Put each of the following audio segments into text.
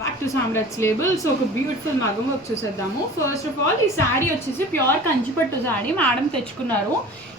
Back to Samrat's label. So ఒక beautiful మగం work చూసేద్దాము. ఫస్ట్ ఆఫ్ ఆల్ ఈ శారీ వచ్చేసి ప్యూర్ కంచిపట్టు శారీ మేడం తెచ్చుకున్నారు.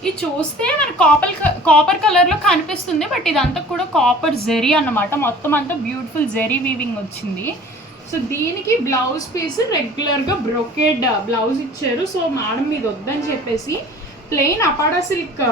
ఇది చూస్తే మనకు కాపర్ కలర్లో కనిపిస్తుంది, బట్ ఇదంతా కూడా కాపర్ జెరీ అన్నమాట. మొత్తం అంతా బ్యూటిఫుల్ జెరీ వీవింగ్ వచ్చింది. సో దీనికి బ్లౌజ్ పీస్ రెగ్యులర్గా బ్రొకేడ్ బ్లౌజ్ ఇచ్చారు. సో మేడం మీద వద్దని చెప్పేసి ప్లెయిన్ అపాడా సిల్క్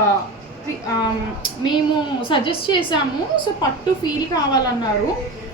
మేము సజెస్ట్ చేసాము. సో పట్టు ఫీల్ కావాలన్నారు.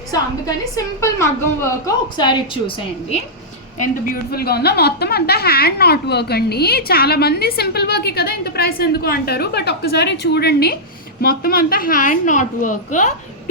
సో అందుకని సింపుల్ మగ్గం వర్క్ ఒకసారి చూసేయండి ఎంత బ్యూటిఫుల్గా ఉందో. మొత్తం అంతా హ్యాండ్ నాట్ వర్క్ అండి. చాలామంది సింపుల్ వర్క్ కదా ఇంత ప్రైస్ ఎందుకు అంటారు, బట్ ఒక్కసారి చూడండి మొత్తం అంతా హ్యాండ్ నాట్ వర్క్.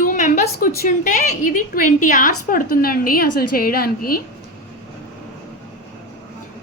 2 మెంబర్స్ కూర్చుంటే ఇది 20 hours పడుతుందండి అసలు చేయడానికి.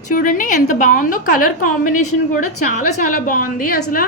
చూడండి ఎంత బాగుందో. కలర్ కాంబినేషన్ కూడా చాలా చాలా బాగుంది. అసలు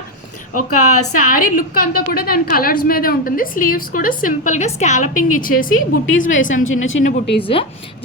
ఒక శారీ లుక్ అంతా కూడా దాని కలర్స్ మీదే ఉంటుంది. స్లీవ్స్ కూడా సింపుల్గా స్కాలపింగ్ ఇచ్చేసి బుటీస్ వేసాం, చిన్న చిన్న బుటీస్.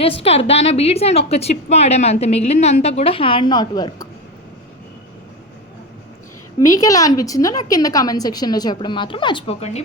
జస్ట్ కర్దానా బీడ్స్ అండ్ ఒక చిప్ వాడాము అంతే. మిగిలిందంతా కూడా హ్యాండ్ నాట్ వర్క్. మీకు ఎలా అనిపించిందో నాకు కింద కామెంట్ సెక్షన్లో చెప్పడం మాత్రం మర్చిపోకండి.